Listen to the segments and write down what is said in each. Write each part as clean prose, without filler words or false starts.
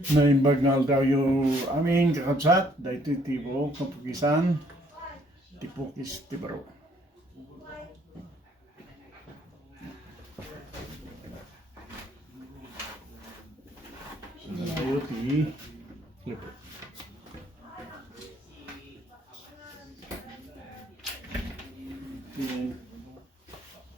Naimbag nga daw yung aming kakatsat, dahil ito tibo, kapukisan, tipukis tibaro. Sa tayo ti lipo.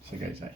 Sa guys ay.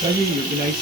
Lagi yun, guys.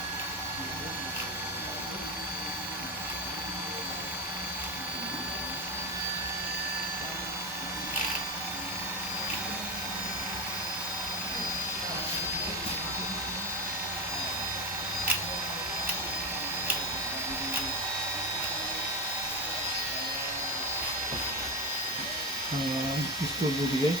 Gusto mo di guys?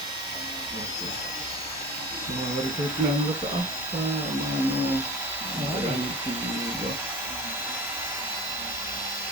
Mga report lang ba ito sa mga maraming tiyo.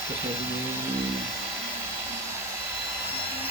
Kasi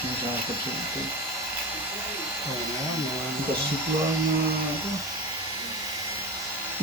nasakot siya ito. Kasi ito ang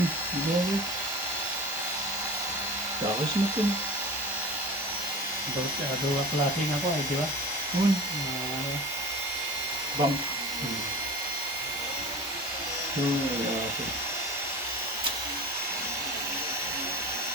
Grabe. Tapos natin. Dua klaseng ako di ba? Uy, Ah, bang. hmm.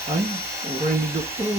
Ay, oray ni doktor.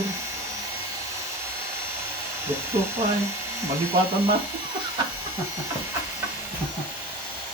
Doktor pa eh. Malipatan na.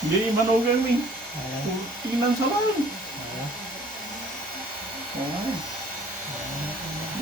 Hindi, manugang eh. Ah, Tingnan sa lang. ah, Oo.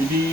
Hindi,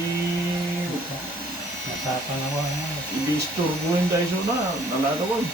nasapang ako. hindi istorbuhin tayo sa na. Nalagawan.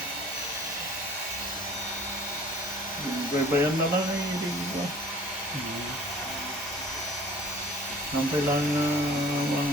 Baybayan na lang eh. Hindi ba? Hmm. Sampai lang ang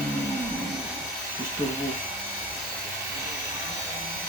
istorbo.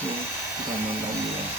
So, tama lang yan.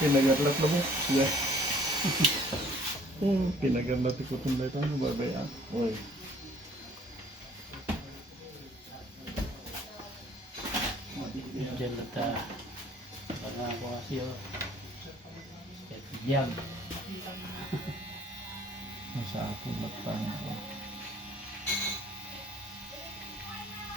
Pinagarlat na mo. Siya. Pinagarlat ko itong dito. Babayaan. Uy. Diyan na ta. Baka ako kasi yun. Diyan. Nasa ako matang ko.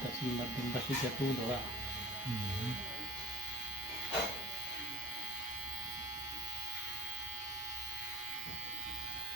Tapos matimbas siya tulo ha.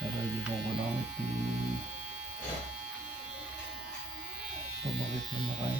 Para di ko lang pabakit na makay.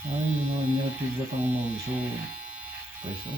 Ay, niya tiba kang mauso. Peso.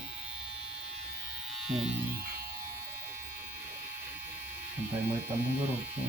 Sampai mo itamong garo. So,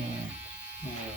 Ah,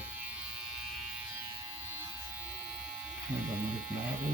nagamalit na ako.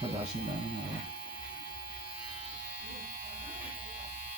Padasin lang ako.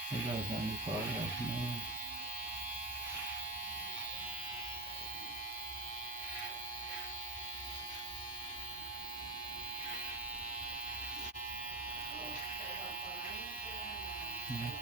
Padasin ni Paras na.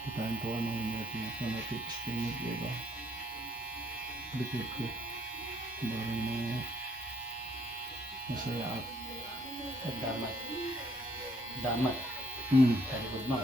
Kitain ko ano yung fanatics clinic, diba? Likod ko. Barang na masaya at damat. Damat. Sa likod mo.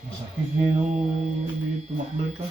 masakit niya nung hindi tumakdal ka.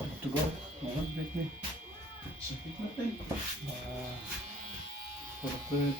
Ito ka. Malagdit niya. Sakit natin. Ah, Bakit?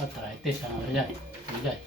arthritis ang ano dyan. Dyan.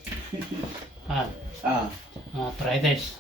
Ah, arthritis.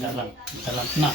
Dalam na.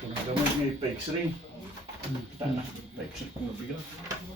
Gumagawa niya pa-x-ray. Kita na. Pa-x-ray kung nabigat.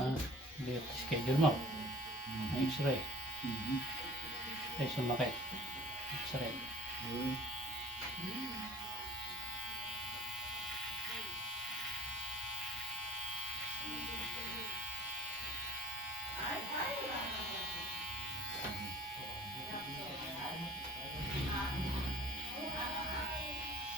Ah, lihat schedule mo. X-ray. Ay, sumakit. X-ray.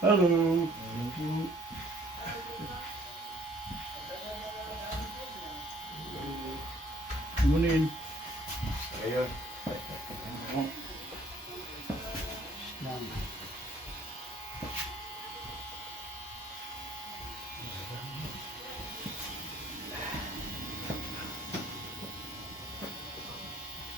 Halo. Kunin. Ayun. Lang.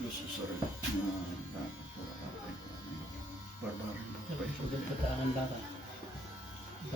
gusto sa barbarin. Sugat katangan lang ka.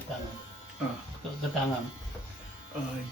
Katangan. Ah, Katangan.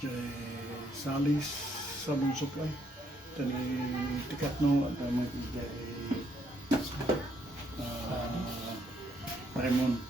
jay salis sa mong supply. Tani tikat no at mag-jay Raymond.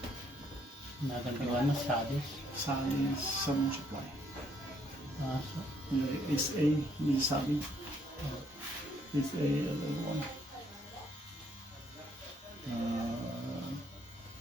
Nagandiwan na sadis. Salis sa mong supply. So, SA ni Sali. SA L1.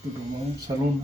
Tudumang salon.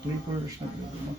Clippers na tudumang.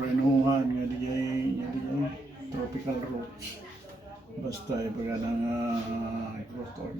Renuhan nga dijay tropical roots. Basta ibaga ng growth oil.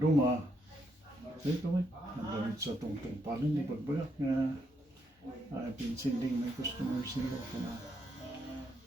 Duma. Ito may nagamit sa tungtong palin di pagbagak nga I've been sending my customers here na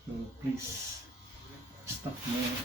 so please stop more.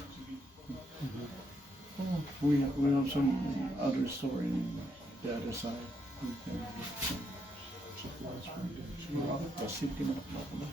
Oh, we have some other store in the other side. We can get some supplies from there. Siguro kasi kinakala ko na.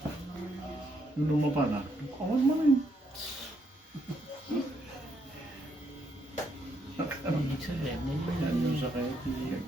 Nung mapana, awan mo rin. Yan yung sa kaya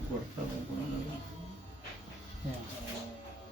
kwarta ko na lang. Yeah.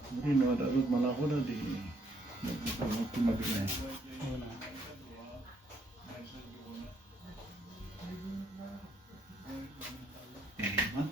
Hindi no, dapat malako na di nagpapalagpimag na eh. Una. Ha?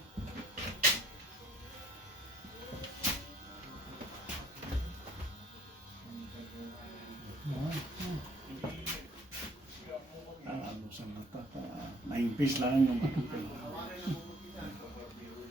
Ano sa mata ka? 9 piece lang yung matupin.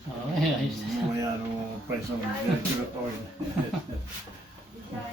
Okay, ayos. Mamaya no price ng growth oil.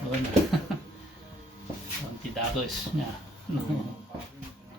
Una. Ang tidakos niya.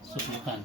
Subukan.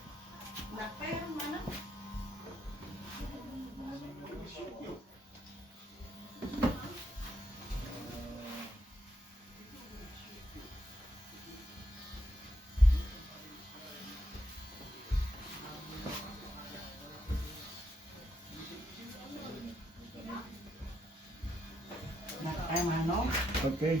Okay.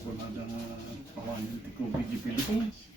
Wala na pawanin ko video Pilipinas.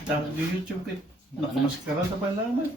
Kita di YouTube kit. Nakamaskara na ba laman?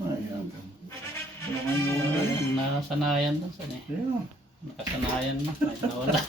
Ayan. So ngayon, Nasanayan na sa eh. yeah. Nakasanayan na. Kahit nawala.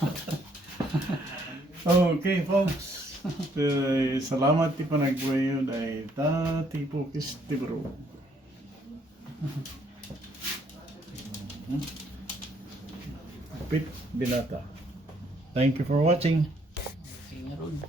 Okay, folks. Salamat ti panagbuhayo dahil ti Pukis ti Bro. Pit Binata. Thank you for watching. Sige nga ron.